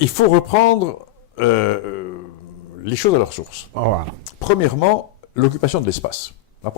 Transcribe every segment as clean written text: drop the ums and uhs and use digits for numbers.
il faut reprendre les choses à leur source. Voilà. Premièrement, l'occupation de l'espace.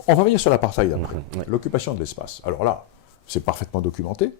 On va venir sur l'apartheid après. L'occupation de l'espace. Alors là, c'est parfaitement documenté.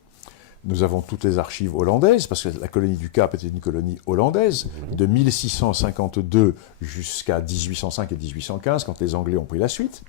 Nous avons toutes les archives hollandaises, parce que la colonie du Cap était une colonie hollandaise, de 1652 jusqu'à 1805 et 1815, quand les Anglais ont pris la suite.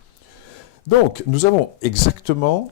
Donc, nous avons exactement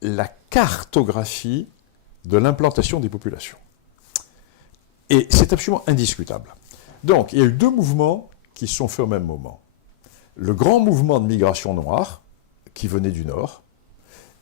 la cartographie de l'implantation des populations. Et c'est absolument indiscutable. Donc, il y a eu deux mouvements qui se sont faits au même moment. Le grand mouvement de migration noire, qui venait du nord,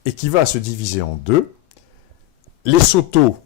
et qui va se diviser en deux. Les Soto,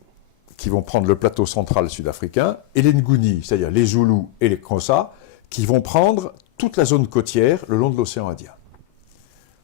qui vont prendre le plateau central sud-africain, et les Nguni, c'est-à-dire les Zoulous et les Xhosa, qui vont prendre toute la zone côtière le long de l'océan Indien.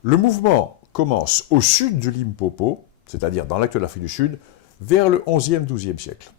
Le mouvement commence au sud du Limpopo, c'est-à-dire dans l'actuelle Afrique du Sud, vers le 11e, 12e siècle,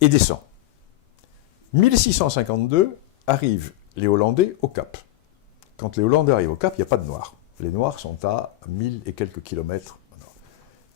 et descend. 1652, arrivent les Hollandais au Cap. Quand les Hollandais arrivent au Cap, il n'y a pas de Noirs. Les Noirs sont à 1000 et quelques kilomètres.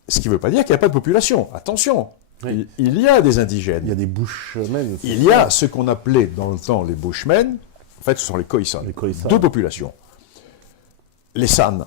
Ce qui ne veut pas dire qu'il n'y a pas de population. Attention, oui. Il y a des indigènes. Il y a des Bushmen. Il y a ce qu'on appelait dans le temps les Bushmen. En fait, ce sont les Khoisan. Deux populations. Les San,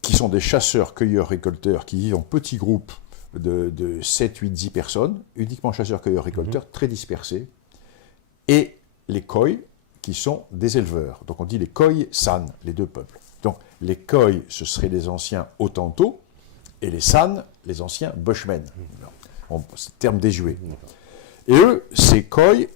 qui sont des chasseurs, cueilleurs, récolteurs, qui vivent en petits groupes de 7, 8, 10 personnes, uniquement chasseurs, cueilleurs, récolteurs, très dispersés. Et les Khoi, qui sont des éleveurs. Donc on dit les Khoi-San, les deux peuples. Donc les Khoi, ce seraient les anciens Hottentots, et les San, les anciens Bushmen. C'est terme désuet. Et eux, ces Khoi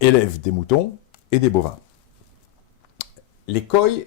élèvent des moutons et des bovins. Les Khoi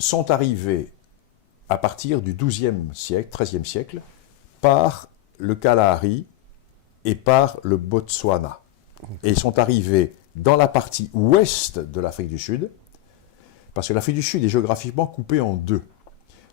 sont arrivés à partir du XIIe siècle, XIIIe siècle, par le Kalahari et par le Botswana. Et ils sont arrivés dans la partie ouest de l'Afrique du Sud, parce que l'Afrique du Sud est géographiquement coupée en deux.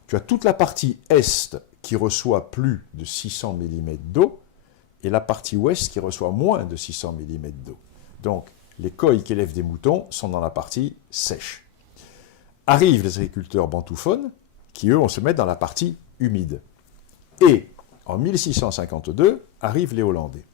Tu as toute la partie est qui reçoit plus de 600 mm d'eau, et la partie ouest qui reçoit moins de 600 mm d'eau. Donc, les Khoi qui élèvent des moutons sont dans la partie sèche. Arrivent les agriculteurs bantouphones, qui eux, vont se mettre dans la partie humide. Et, en 1652, arrivent les Hollandais.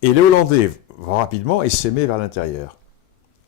Et les Hollandais vont rapidement essaimer vers l'intérieur.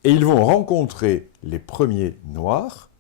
Et ils vont rencontrer les premiers Noirs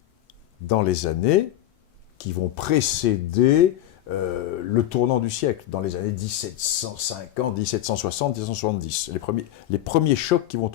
dans les années qui vont précéder le tournant du siècle, dans les années 1750, 1760, 1770. Les premiers chocs qui vont...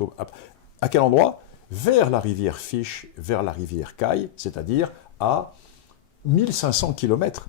À quel endroit? Vers la rivière Fish, vers la rivière Kai, c'est-à-dire à 1500 km.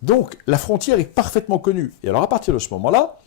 Donc, la frontière est parfaitement connue. Et alors, à partir de ce moment-là,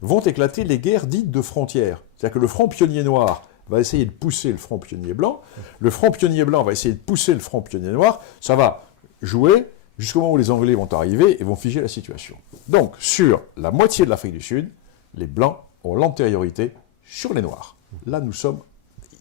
vont éclater les guerres dites de frontières. C'est-à-dire que le front pionnier noir va essayer de pousser le front pionnier blanc, le front pionnier blanc va essayer de pousser le front pionnier noir, ça va jouer jusqu'au moment où les Anglais vont arriver et vont figer la situation. Donc, sur la moitié de l'Afrique du Sud, les Blancs ont l'antériorité sur les Noirs. Là, nous sommes...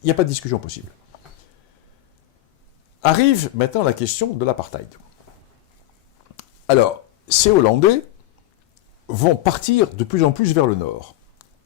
Il n'y a pas de discussion possible. Arrive maintenant la question de l'apartheid. Alors, ces Hollandais vont partir de plus en plus vers le nord,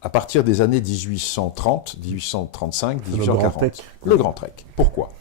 à partir des années 1830, 1835, 1840. Le Grand Trek. Pourquoi?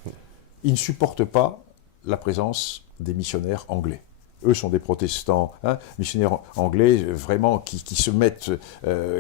Ils ne supportent pas la présence des missionnaires anglais. Eux sont des protestants, missionnaires anglais, vraiment, qui se mettent,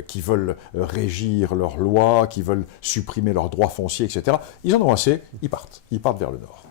qui veulent régir leurs lois, qui veulent supprimer leurs droits fonciers, etc. Ils en ont assez, ils partent vers le nord.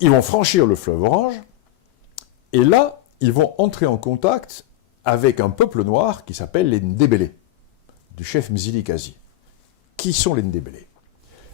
Ils vont franchir le fleuve Orange, et là, ils vont entrer en contact avec un peuple noir qui s'appelle les Ndébélé, du chef Mzili Kazi. Qui sont les Ndébélé?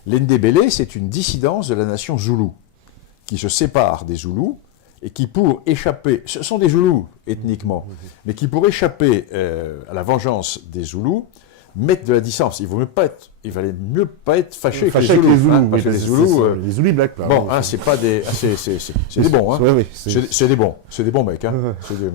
Les Ndébélé, c'est une dissidence de la nation Zoulou, qui se sépare des Zoulous, et qui, pour échapper, ce sont des Zoulous ethniquement, mais qui, pour échapper à la vengeance des Zoulous, mettent de la distance. Il valait mieux pas être fâché avec les Zoulous. Parce que les Zoulous, les Zoulous blacks, là. Bon, c'est pas des... c'est des bons, c'est des bons. C'est des bons mecs,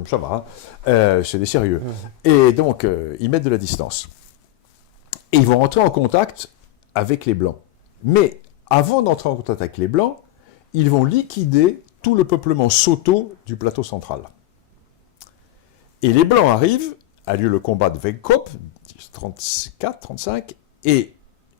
ça va, c'est des sérieux. Et donc, ils mettent de la distance. Et ils vont entrer en contact avec les Blancs. Mais, avant d'entrer en contact avec les Blancs, ils vont liquider tout le peuplement Soto du plateau central. Et les Blancs arrivent, a lieu le combat de Wegkop, 34-35, et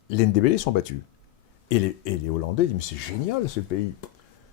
les Ndébélé sont battus. Et les Hollandais disent, mais c'est génial ce pays,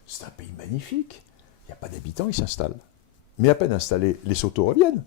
c'est un pays magnifique, il n'y a pas d'habitants, ils s'installent. Mais à peine installés, les Soto reviennent.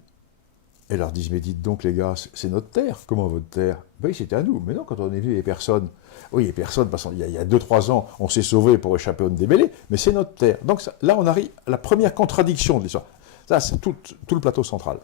Et leur disent, mais dites donc les gars, c'est notre terre. Comment votre terre? Ben oui, c'était à nous. Mais non, quand on est venu, il n'y avait personne. Oui, il n'y avait personne, parce qu'il y a 2-3 ans, on s'est sauvé pour échapper aux démêlés, mais c'est notre terre. Donc là, on arrive à la première contradiction de l'histoire. Ça, c'est tout le plateau central.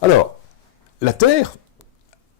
Alors, la terre,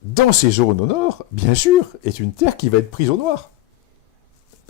dans ces zones au nord, bien sûr, est une terre qui va être prise au noir.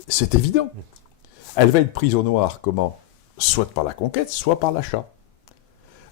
C'est évident. Elle va être prise au noir, comment? Soit par la conquête, soit par l'achat.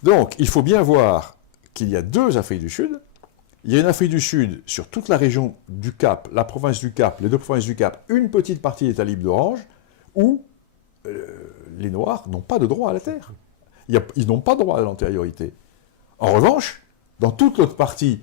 Donc, il faut bien voir qu'il y a 2 Afriques du Sud. Il y a une Afrique du Sud sur toute la région du Cap, la province du Cap, les 2 provinces du Cap, une petite partie d'État libre d'Orange, où les Noirs n'ont pas de droit à la terre. Ils n'ont pas droit à l'antériorité. En revanche, dans toute l'autre partie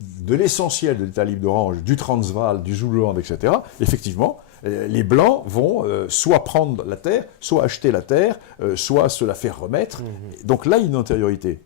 de l'essentiel de l'État libre d'Orange, du Transvaal, du Zululand, etc., effectivement, les Blancs vont soit prendre la terre, soit acheter la terre, soit se la faire remettre. Donc là, il y a une antériorité.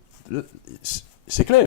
C'est clair.